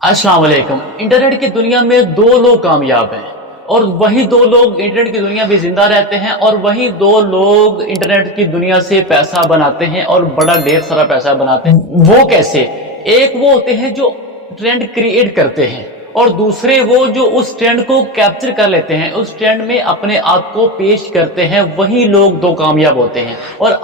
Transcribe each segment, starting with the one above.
अस्सलाम वालेकुम। इंटरनेट की दुनिया में दो लोग कामयाब हैं और वही दो लोग इंटरनेट की दुनिया में जिंदा रहते हैं और वही दो लोग इंटरनेट की दुनिया से पैसा बनाते हैं और बड़ा ढेर सारा पैसा बनाते हैं। वो कैसे? एक वो होते हैं जो ट्रेंड क्रिएट करते हैं और दूसरे वो जो उस ट्रेंड को कैप्चर कर लेते हैं, उस ट्रेंड में अपने आप को पेश करते हैं। वही लोग दो कामयाब होते हैं। और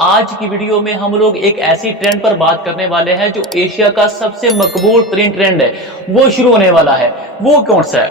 आज की वीडियो में हम लोग एक ऐसी ट्रेंड पर बात करने वाले हैं जो एशिया का सबसे मकबूल तरीन ट्रेंड है, वो शुरू होने वाला है। वो कौन सा है?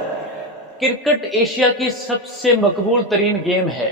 क्रिकेट एशिया की सबसे मकबूल तरीन गेम है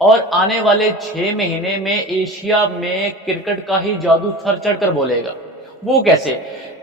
और आने वाले 6 महीने में एशिया में क्रिकेट का ही जादू सर चढ़कर बोलेगा। वो कैसे?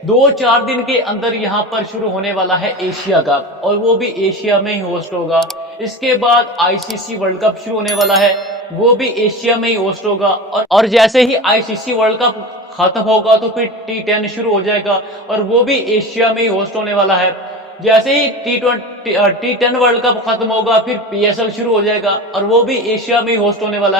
2-4 दिन के अंदर यहाँ पर शुरू होने वाला है एशिया कप और वो भी एशिया में ही होस्ट होगा। इसके बाद आईसीसी वर्ल्ड कप शुरू होने वाला है, वो भी एशिया में ही होस्ट होगा। और जैसे ही आईसीसी वर्ल्ड कप खत्म होगा तो फिर T10 शुरू हो जाएगा और वो भी एशिया में ही होस्ट होने वाला है। जैसे ही T10 वर्ल्ड कप खत्म होगा फिर PSL शुरू हो जाएगा और वो भी एशिया में ही होस्ट होने वाला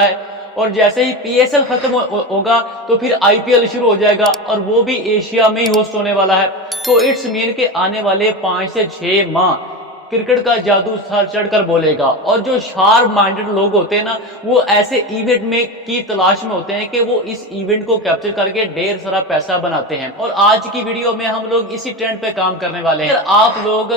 है। और जैसे ही PSL खत्म होगा तो फिर IPL शुरू हो जाएगा और वो भी एशिया में ही होस्ट होने वाला है। तो इट्स मीन के आने वाले 5 से 6 माह क्रिकेट का जादू सर चढ़कर बोलेगा। और जो शार्प माइंडेड लोग होते हैं ना, वो ऐसे इवेंट में की तलाश में होते हैं कि वो इस इवेंट को कैप्चर करके ढेर सारा पैसा बनाते हैं। और आज की वीडियो में हम लोग इसी ट्रेंड पे काम करने वाले हैं। अगर आप लोग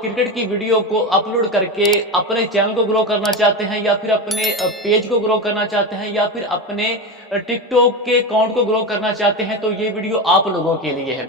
क्रिकेट की वीडियो को अपलोड करके अपने चैनल को ग्रो करना चाहते हैं या फिर अपने पेज को ग्रो करना चाहते हैं या फिर अपने टिकटॉक के अकाउंट को ग्रो करना चाहते हैं तो ये वीडियो आप लोगों के लिए है।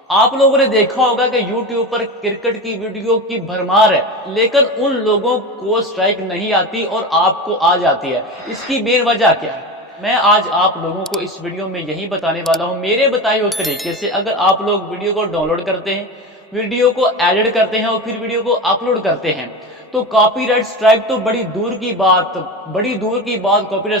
आप लोगों ने देखा होगा कि YouTube पर क्रिकेट की वीडियो की भरमार है, लेकिन उन लोगों को स्ट्राइक नहीं आती और आपको आ जाती है। इसकी मेन वजह क्या है? मैं आज आप लोगों को इस वीडियो में यही बताने वाला हूं। मेरे बताए हुए तरीके से अगर आप लोग वीडियो को डाउनलोड करते हैं, वीडियो को एडिट करते हैं और फिर वीडियो को अपलोड करते हैं तो कॉपीराइट स्ट्राइक तो बड़ी दूर की बात कॉपीराइट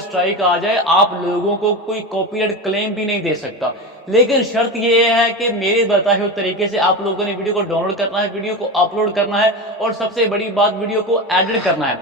स्ट्राइक आ जाए, आप लोगों को कोई कॉपीराइट क्लेम भी नहीं दे सकता। लेकिन शर्त यह है कि मेरे बताए हुए तरीके से आप लोगों ने वीडियो को डाउनलोड करना है, वीडियो को अपलोड करना है और सबसे बड़ी बात वीडियो को एडिट करना है।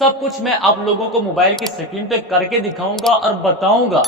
सब कुछ मैं आप लोगों को मोबाइल की स्क्रीन पे करके दिखाऊंगा और बताऊंगा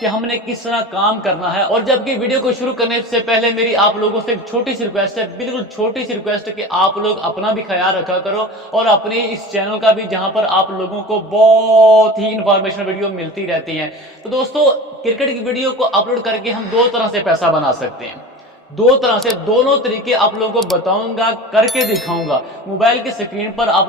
कि हमने किस तरह काम करना है। और जबकि वीडियो को शुरू करने से पहले मेरी आप लोगों से एक छोटी सी रिक्वेस्ट है, बिल्कुल छोटी सी रिक्वेस्ट है कि आप लोग अपना भी ख्याल रखा करो और अपने इस चैनल का भी, जहां पर आप लोगों को बहुत ही इंफॉर्मेशन वीडियो मिलती रहती है। तो दोस्तों, क्रिकेट की वीडियो को अपलोड करके हम दो तरह से पैसा बना सकते हैं। दो तरह से, दोनों तरीके आप लोगों को बताऊंगा, करके दिखाऊंगा। मोबाइल की स्क्रीन पर आप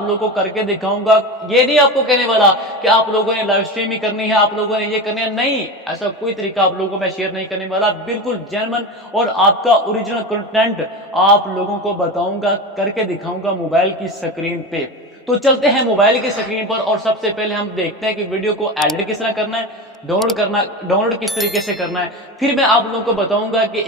लोगों को करके दिखाऊंगा। ये नहीं आपको कहने वाला कि आप लोगों ने लाइव स्ट्रीम ही करनी है, आप लोगों ने ये करनी है, नहीं, ऐसा कोई तरीका आप लोगों को मैं शेयर नहीं करने वाला। बिल्कुल जेन्युइन और आपका ओरिजिनल कंटेंट आप लोगों को बताऊंगा, करके दिखाऊंगा मोबाइल की स्क्रीन पे। तो चलते हैं मोबाइल की स्क्रीन पर और सबसे पहले हम देखते हैं कि वीडियो को एडिट किस तरह करना है, डाउनलोड किस तरीके से करना है। फिर मैं आप लोगों को बताऊंगा कि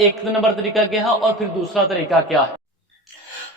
एक नंबर तरीका क्या है और फिर दूसरा तरीका क्या है।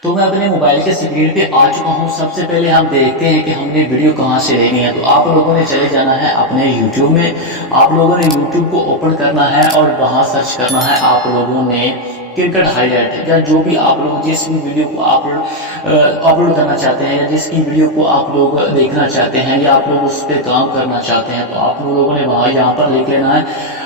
तो मैं अपने मोबाइल के स्क्रीन पे आ चुका हूँ। सबसे पहले हम देखते हैं कि हमने वीडियो कहाँ से लेनी है। तो आप लोगों ने चले जाना है अपने YouTube में। आप लोगों ने YouTube को ओपन करना है और वहां सर्च करना है आप लोगों ने क्रिकेट हाईलाइट, या जो भी आप लोग जिस भी वीडियो को अपलोड करना चाहते हैं या जिसकी वीडियो को आप लोग देखना चाहते हैं या आप लोग उस पर काम करना चाहते हैं, तो आप लोगों ने वहां यहाँ पर लिख लेना है।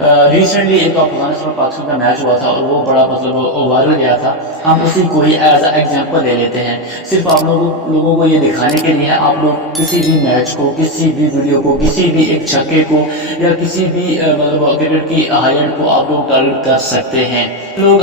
रिसेंटली एक अफगानिस्तान पाकिस्तान का मैच हुआ था और वो बड़ा वायरल गया था। हम उसी को ही एज अ एग्जाम्पल ले लेते हैं। सिर्फ आप लोगों को ये दिखाने के लिए आप लोग किसी भी मैच को, किसी भी वीडियो को, किसी भी एक छक्के को या किसी भी क्रिकेट की हाईलाइट को आप लोग टारगेट कर सकते हैं। तो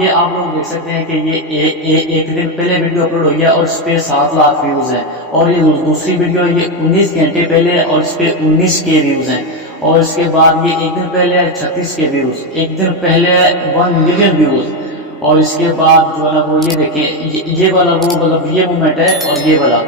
ये आप लोग देख सकते हैं कि ये एक दिन पहले वीडियो अपलोड हो गया और इस पे 7 लाख व्यूज हैं। और ये दूसरी वीडियो ये 19 घंटे पहले और इस पे 19 के व्यूज हैं। और इसके बाद ये एक दिन पहले 36 के व्यूज, एक दिन पहले 1 मिलियन व्यूज। और इसके बाद जो है वो ये देखिए, ये वाला वो मतलब ये मूवमेंट है और ये वाला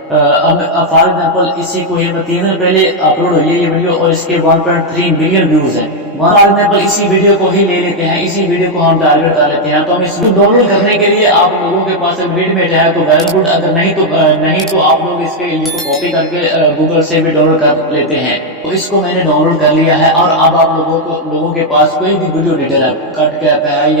फॉर एग्जाम्पल इसी को ये 3 दिन पहले अपलोड हुई है ये वीडियो और इसके 1.3 मिलियन व्यूज हैं। फॉर एग्जाम्पल इसी वीडियो को ही ले लेते हैं, इसी वीडियो को हम टारगेट कर लेते हैं। तो हम इसको डाउनलोड करने के लिए आप लोगों के पास विडमेट है तो वेल गुड, अगर नहीं तो आप लोग इसके लिंक को कॉपी करके गूगल से भी डाउनलोड कर लेते हैं। तो इसको मैंने डाउनलोड कर लिया है और अब आप लोगों के पास कोई भी वीडियो एडिटर है, कट कैप है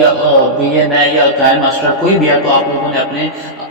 या VN है या काइन मास्टर कोई भी है, तो आप लोगों ने अपने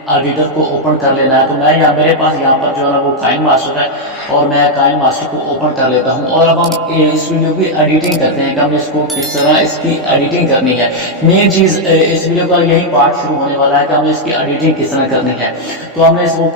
एडिटर को ओपन कर लेना है। तो मैं यहाँ मेरे पास यहाँ पर जो है ना वो काइन मास्टर है और मैं काइन मास्टर को ओपन कर लेता हूँ। और अब हम इस वीडियो की एडिटिंग करते हैं कि हमने इसको किस तरह इसकी एडिटिंग करनी है। मेन चीज़ इस वीडियो का यही पार्ट शुरू होने वाला है कि हमें इसकी एडिटिंग किस तरह करनी है। तो हमने इसको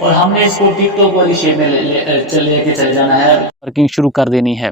और हमने इसको टिकटॉक वाली शेप में लेके चले जाना है, वर्किंग शुरू कर देनी है।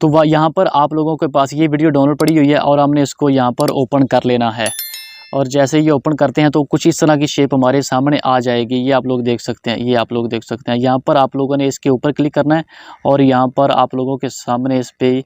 तो यहाँ पर आप लोगों के पास ये वीडियो डाउनलोड पड़ी हुई है और हमने इसको यहाँ पर ओपन कर लेना है। और जैसे ये ओपन करते हैं तो कुछ इस तरह की शेप हमारे सामने आ जाएगी। ये आप लोग देख सकते हैं, ये आप लोग देख सकते हैं। यहाँ पर आप लोगों ने इसके ऊपर क्लिक करना है और यहाँ पर आप लोगों के सामने इस पर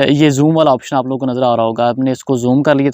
ये जूम वाला ऑप्शन आप लोगों को नज़र आ रहा होगा। आपने इसको जूम कर लिया,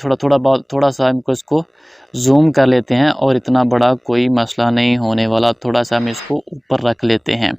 थोड़ा सा हमको इसको जूम कर लेते हैं और इतना बड़ा कोई मसला नहीं होने वाला। थोड़ा सा हम इसको ऊपर रख लेते हैं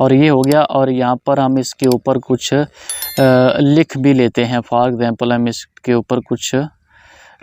और ये हो गया। और यहाँ पर हम इसके ऊपर कुछ लिख भी लेते हैं। फॉर एग्ज़ाम्पल हम इसके ऊपर कुछ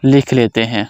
लिख लेते हैं।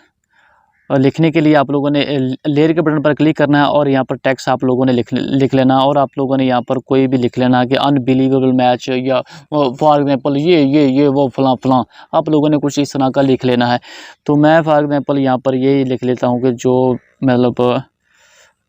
और लिखने के लिए आप लोगों ने लेयर के बटन पर क्लिक करना है और यहाँ पर टेक्स्ट आप लोगों ने लिख लेना। और आप लोगों ने यहाँ पर कोई भी लिख लेना कि अनबिलीवेबल मैच या फॉर एग्जांपल ये वो फलां आप लोगों ने कुछ इस तरह का लिख लेना है। तो मैं फॉर एग्जांपल यहाँ पर ये लिख लेता हूँ कि जो मतलब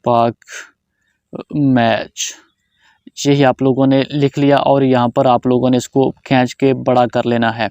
पाक मैच, यही आप लोगों ने लिख लिया। और यहाँ पर आप लोगों ने इसको खींच के बड़ा कर लेना है,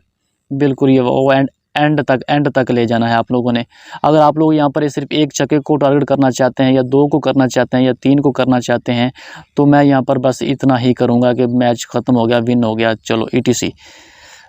बिल्कुल ये वो एंड तक ले जाना है आप लोगों ने। अगर आप लोग यहाँ पर सिर्फ एक छक्के को टारगेट करना चाहते हैं या 2 को करना चाहते हैं या 3 को करना चाहते हैं तो मैं यहाँ पर बस इतना ही करूँगा कि मैच ख़त्म हो गया, विन हो गया, चलो ETC।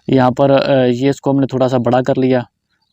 यहाँ पर ये इसको हमने थोड़ा सा बड़ा कर लिया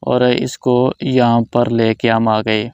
और इसको यहाँ पर लेके हम आ गए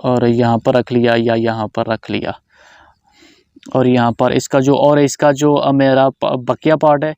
और यहाँ पर रख लिया या यहाँ पर रख लिया। और यहाँ पर इसका जो मेरा बकिया पार्ट है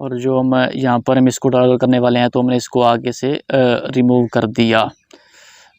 और जो हम यहाँ पर हम इसको टारगेट करने वाले हैं तो हमने इसको आगे से रिमूव कर दिया,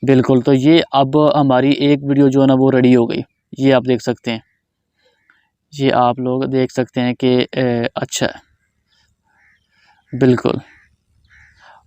बिल्कुल। तो ये अब हमारी एक वीडियो जो है ना वो रेडी हो गई। ये आप देख सकते हैं, ये आप लोग देख सकते हैं कि अच्छा बिल्कुल।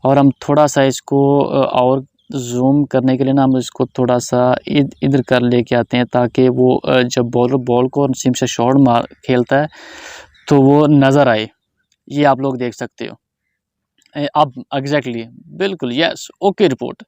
और हम थोड़ा सा इसको और जूम करने के लिए ना हम इसको थोड़ा सा इधर कर लेके आते हैं ताकि वो जब बॉलर बॉल को सिम से शॉट खेलता है तो वो नज़र आए। ये आप लोग देख सकते हो अब एग्जैक्टली, बिल्कुल, यस, ओके रिपोर्ट।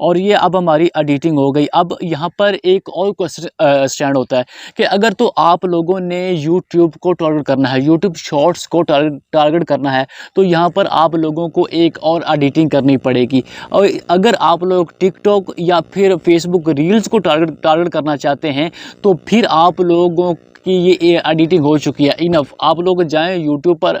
और ये अब हमारी एडिटिंग हो गई। अब यहाँ पर एक और क्वेश्चन स्टैंड होता है कि अगर तो आप लोगों ने YouTube को टारगेट करना है, YouTube शॉर्ट्स को टारगेट करना है तो यहाँ पर आप लोगों को एक और एडिटिंग करनी पड़ेगी। और अगर आप लोग TikTok या फिर Facebook रील्स को टारगेट करना चाहते हैं तो फिर आप लोगों कि ये एडिटिंग हो चुकी है, इनफ। आप लोग जाएं यूट्यूब पर,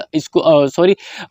इसको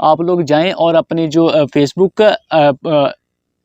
आप लोग जाएं और अपने जो फेसबुक का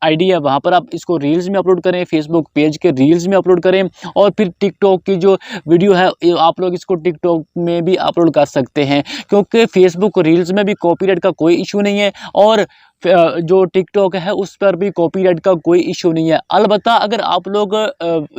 आईडी है वहाँ पर आप इसको रील्स में अपलोड करें, फेसबुक पेज के रील्स में अपलोड करें। और फिर टिकटॉक की जो वीडियो है आप लोग इसको टिकटॉक में भी अपलोड कर सकते हैं क्योंकि फेसबुक रील्स में भी कॉपीराइट का कोई इशू नहीं है और जो टिकटॉक है उस पर भी कॉपीराइट का कोई इशू नहीं है। अलबत्ता अगर आप लोग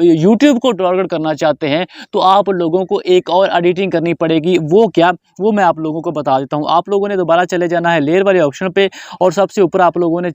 यूट्यूब को टारगेट करना चाहते हैं तो आप लोगों को एक और एडिटिंग करनी पड़ेगी। वो क्या, वो मैं आप लोगों को बता देता हूँ। आप लोगों ने दोबारा चले जाना है लेयर वाले ऑप्शन पे और सबसे ऊपर आप लोगों ने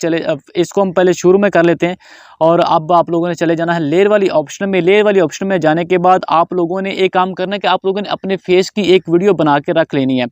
इसको हम पहले शुरू में कर लेते हैं और अब आप लोगों ने चले जाना है लेयर वाली ऑप्शन में। लेयर वाली ऑप्शन में जाने के बाद आप लोगों ने एक काम करना है कि आप लोगों ने अपने फेस की एक वीडियो बना के रख लेनी है।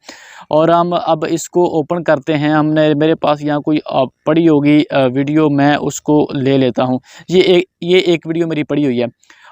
और हम अब इसको ओपन करते हैं। मेरे पास यहाँ कोई पड़ी होगी वीडियो, मैं उसको ले लेता हूँ। ये एक वीडियो मेरी पड़ी हुई है,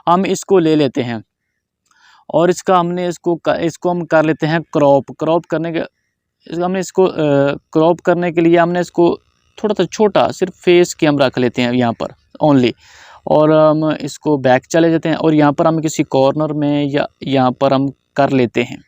हम इसको ले लेते हैं और इसका हमने इसको हम कर लेते हैं क्रॉप करने के। हमने इसको क्रॉप करने के लिए हमने इसको थोड़ा सा छोटा सिर्फ फेस के हम रख लेते हैं यहाँ पर ओनली। और हम इसको बैक चले जाते हैं और यहाँ पर हम किसी कॉर्नर में या यहाँ पर हम कर लेते हैं।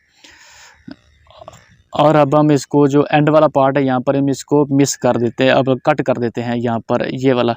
और अब हम इसको जो एंड वाला पार्ट है यहाँ पर हम इसको मिस कर देते हैं, अब कट कर देते हैं यहाँ पर ये वाला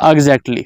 एग्जैक्टली।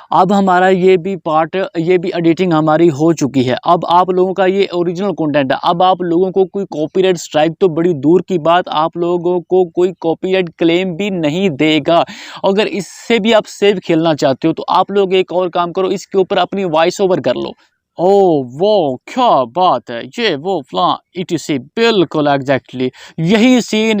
अब हमारा ये भी एडिटिंग हमारी हो चुकी है। अब आप लोगों का ये ओरिजिनल कंटेंट है। अब आप लोगों को कोई कॉपीराइट स्ट्राइक तो बड़ी दूर की बात, आप लोगों को कोई कॉपीराइट क्लेम भी नहीं देगा। अगर इससे भी आप सेव खेलना चाहते हो तो आप लोग एक और काम करो, इसके ऊपर अपनी वॉइस ओवर कर लो। ओ वो क्या बात है, ये वो फलां ETC। बिल्कुल एग्जैक्टली यही सीन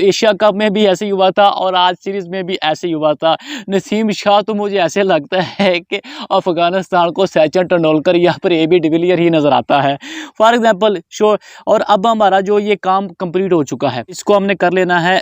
एशिया कप में भी ऐसे ही हुआ था और आज सीरीज में भी ऐसे ही हुआ था। नसीम शाह तो मुझे ऐसे लगता है कि अफगानिस्तान को सचिन तेंदुलकर या फिर AB डिविलियर ही नज़र आता है फॉर एग्जांपल शो। और अब हमारा जो ये काम कंप्लीट हो चुका है, इसको हमने कर लेना है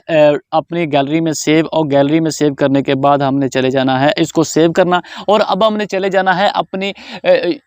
अपनी गैलरी में सेव, और गैलरी में सेव करने के बाद हमने चले जाना है इसको सेव करना, और अब हमने चले जाना है अपने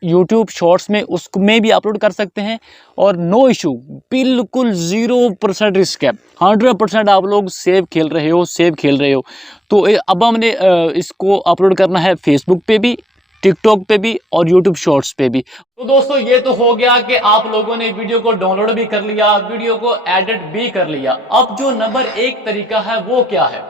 यूट्यूब शॉर्ट्स में, उसमें भी अपलोड कर सकते हैं और नो इशू, बिल्कुल 0% रिस्क है। 100% आप लोग सेव खेल रहे हो। तो अब हमने इसको अपलोड करना है फेसबुक पे भी, टिकटॉक पे भी और यूट्यूब शॉर्ट्स पे भी। तो दोस्तों ये तो हो गया कि आप लोगों ने वीडियो को डाउनलोड भी कर लिया, वीडियो को एडिट भी कर लिया। अब जो नंबर 1 तरीका है वो क्या है?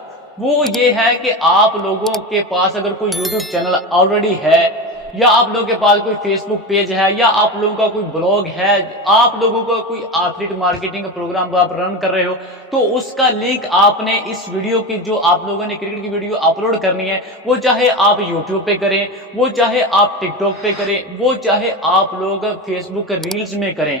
वो ये है कि आप लोगों के पास अगर कोई यूट्यूब चैनल ऑलरेडी है, या आप लोगों के पास कोई फेसबुक पेज है, या आप लोगों का कोई ब्लॉग है, आप लोगों का कोई एथलीट मार्केटिंग प्रोग्राम आप रन कर रहे हो, तो उसका लिंक आपने इस वीडियो की, जो आप लोगों ने क्रिकेट की वीडियो अपलोड करनी है, वो चाहे आप यूट्यूब पे करें, वो चाहे आप टिकटॉक पे करें, वो चाहे आप लोग फेसबुक रील्स में करें,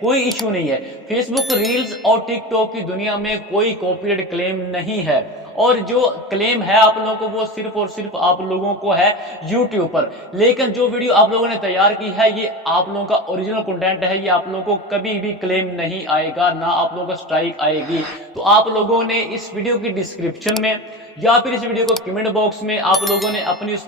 कोई इश्यू नहीं है। फेसबुक रील्स और टिकटॉक की दुनिया में कोई कॉपीराइट क्लेम नहीं है, और जो क्लेम है आप लोगों को वो सिर्फ और सिर्फ आप लोगों को है यूट्यूब पर। लेकिन जो वीडियो आप लोगों ने तैयार की है ये आप लोगों का ओरिजिनल कंटेंट है, ये आप लोगों को कभी भी क्लेम नहीं आएगा, ना आप लोगों को स्ट्राइक आएगी। तो आप लोगों ने इस वीडियो की डिस्क्रिप्शन में या फिर इस वीडियो को कमेंट बॉक्स में आप लोगों ने अपनी उस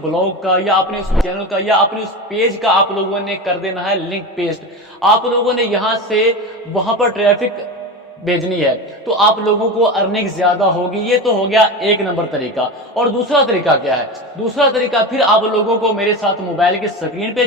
ब्लॉग का या अपने उस चैनल का या अपने उस पेज का आप लोगों ने कर देना है लिंक पेस्ट। आप लोगों ने यहां से वहां पर ट्रैफिक भेजनी है, तो आप लोगों को अर्निंग ज्यादा होगी। ये तो हो गया 1 नंबर तरीका। और दूसरा तरीका क्या है? दूसरा तरीका फिर आप लोगों को मेरे साथ मोबाइल की स्क्रीन पे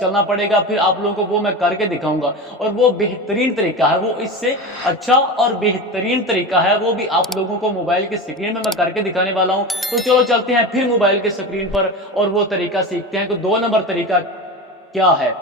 चलना पड़ेगा, फिर आप लोगों को वो मैं करके दिखाऊंगा, और वो बेहतरीन तरीका है, वो इससे अच्छा और बेहतरीन तरीका है, वो भी आप लोगों को मोबाइल की स्क्रीन में मैं करके दिखाने वाला हूं। तो चलो चलते हैं फिर मोबाइल की स्क्रीन पर और वो तरीका सीखते हैं। तो 2 नंबर तरीका क्या है?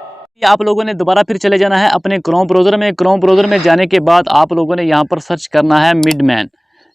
आप लोगों ने दोबारा फिर चले जाना है अपने क्रोम ब्राउज़र में। क्रोम ब्राउज़र में जाने के बाद आप लोगों ने यहाँ पर सर्च करना है मिडमैन।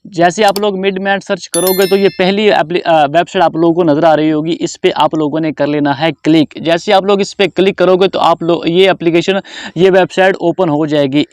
जैसे आप लोग मिडमैन सर्च करोगे तो ये पहली वेबसाइट आप लोगों को नज़र आ रही होगी, इस पे आप लोगों ने कर लेना है क्लिक। जैसे आप लोग इस पे क्लिक करोगे तो आप लोग ये एप्लीकेशन, ये वेबसाइट ओपन हो जाएगी।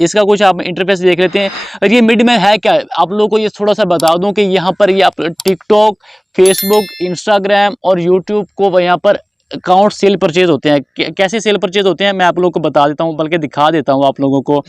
इसका कुछ आप इंटरफेस देख लेते हैं। और ये मिडमैन है क्या, आप लोगों को ये थोड़ा सा बता दूं कि यहाँ पर ये आप टिकटॉक, फेसबुक, इंस्टाग्राम और यूट्यूब को यहाँ पर अकाउंट सेल परचेज होते हैं। कैसे सेल परचेज होते हैं मैं आप लोगों को बता देता हूं, बल्कि दिखा देता हूं आप लोगों को।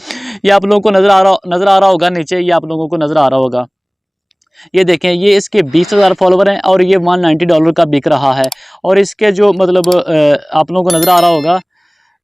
ये आप लोगों को नजर आ रहा होगा नीचे, ये आप लोगों को नजर आ रहा होगा। ये देखें, ये इसके 20,000 फॉलोवर हैं और ये $190 का बिक रहा है। और इसके जो मतलब आप लोगों को नजर आ रहा होगा,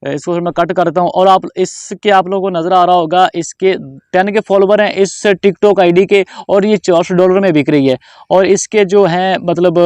इसको मैं कट करता हूं, और आप इसके आप लोगों को नजर आ रहा होगा इसके 10 के फॉलोवर हैं इस टिकटॉक आईडी के, और ये $400 में बिक रही है। और इसके जो हैं मतलब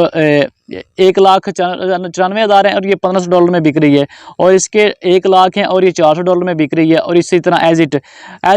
1,94,000 हैं और ये $1500 में बिक रही है। और इसके 1 लाख हैं और ये $400 में बिक रही है। और इसी तरह एज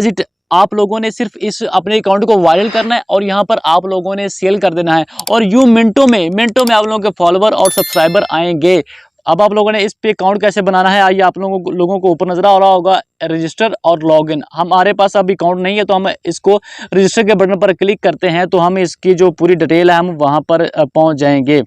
इट आप लोगों ने सिर्फ इस अपने अकाउंट को वायरल करना है और यहाँ पर आप लोगों ने सेल कर देना है, और यूं मिनटों में आप लोगों के फॉलोवर और सब्सक्राइबर आएंगे। अब आप लोगों ने इस पे अकाउंट कैसे बनाना है, आइए आप लोगों को ऊपर नजर आ रहा होगा रजिस्टर और लॉगिन। हमारे पास अभी अकाउंट नहीं है तो हम इसको रजिस्टर के बटन पर क्लिक करते हैं तो हम इसकी जो पूरी डिटेल है हम वहां पर पहुंच जाएंगे।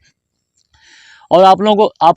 और आप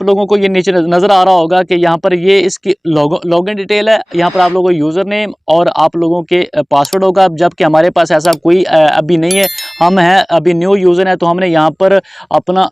लोगों को ये नीचे नजर आ रहा होगा कि यहाँ पर ये इसकी लॉगिन डिटेल है। यहाँ पर आप लोगों को यूज़र नेम और आप लोगों के पासवर्ड होगा, जबकि हमारे पास ऐसा कोई अभी नहीं है। हम हैं अभी न्यू यूज़र है, तो हमने यहाँ पर अपना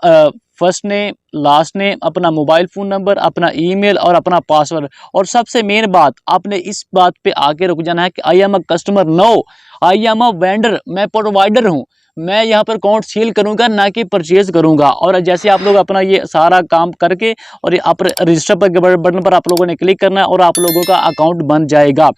फर्स्ट नेम, लास्ट नेम, अपना मोबाइल फ़ोन नंबर, अपना ईमेल और अपना पासवर्ड। और सबसे मेन बात, आपने इस बात पे आके रुक जाना है कि I am a customer, no I am a vendor, मैं प्रोवाइडर हूँ। मैं यहाँ पर अकाउंट सील करूंगा, ना कि परचेज करूंगा। और जैसे आप लोग अपना ये सारा काम करके और आप रजिस्टर पर बटन पर आप लोगों ने क्लिक करना है और आप लोगों का अकाउंट बन जाएगा।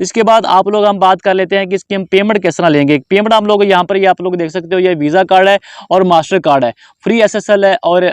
इसके बाद आप लोग हम बात कर लेते हैं कि इसकी हम पेमेंट किस तरह लेंगे। पेमेंट हम लोग यहाँ पर ये आप लोग देख सकते हो, ये वीज़ा कार्ड है और मास्टर कार्ड है, फ्री SSL है और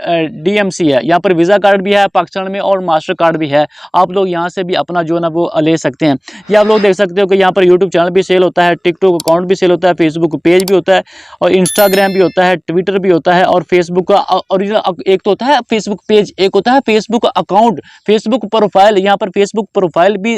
DMC है। यहाँ पर वीज़ा कार्ड भी है पाकिस्तान में और मास्टर कार्ड भी है। आप लोग यहाँ से भी अपना जो ना वो ले सकते हैं। ये आप लोग देख सकते हो कि यहाँ पर यूट्यूब चैनल भी सेल होता है, टिकटॉक अकाउंट भी सेल होता है, फेसबुक पेज भी होता है। और इंस्टाग्राम भी होता है, ट्विटर भी होता है और फेसबुक का ओरिजिनल एक तो होता है फेसबुक पेज, एक होता है फेसबुक अकाउंट, फेसबुक प्रोफाइल। यहाँ पर फेसबुक प्रोफाइल भी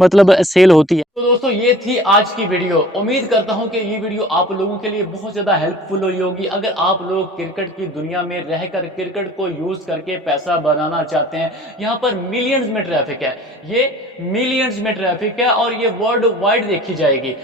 मतलब सेल होती है। तो दोस्तों ये थी आज की वीडियो। उम्मीद करता हूँ कि ये वीडियो आप लोगों के लिए बहुत ज़्यादा हेल्पफुल हुई होगी। अगर आप लोग क्रिकेट की दुनिया में रहकर क्रिकेट को यूज़ करके पैसा बनाना चाहते हैं, यहाँ पर मिलियंस में ट्रैफिक है, ये मिलियंस में ट्रैफिक है और ये वर्ल्ड वाइड देखी जाएगी।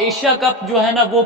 एशिया कप जो है ना वो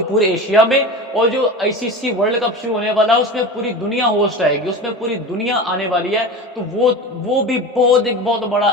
पूरे एशिया में, और जो आईसीसी वर्ल्ड कप शुरू होने वाला है उसमें पूरी दुनिया होस्ट आएगी, उसमें पूरी दुनिया आने वाली है। तो वो भी एक बहुत बड़ा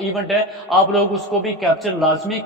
इवेंट है। आप लोग उसको भी कैप्चर लाजमी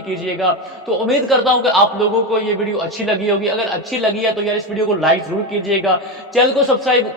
कीजिएगा। तो उम्मीद करता हूं कि आप लोगों को ये वीडियो अच्छी लगी होगी। अगर अच्छी लगी है तो यार इस वीडियो को लाइक जरूर कीजिएगा, चैनल को सब्सक्राइब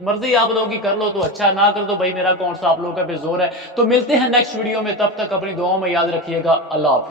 मर्जी आप लोगों की कर लो तो अच्छा, ना कर दो भाई मेरा कौन सा आप लोगों का पे जोर है। तो मिलते हैं नेक्स्ट वीडियो में, तब तक अपनी दुआओं में याद रखिएगा। अल्लाह हाफिज।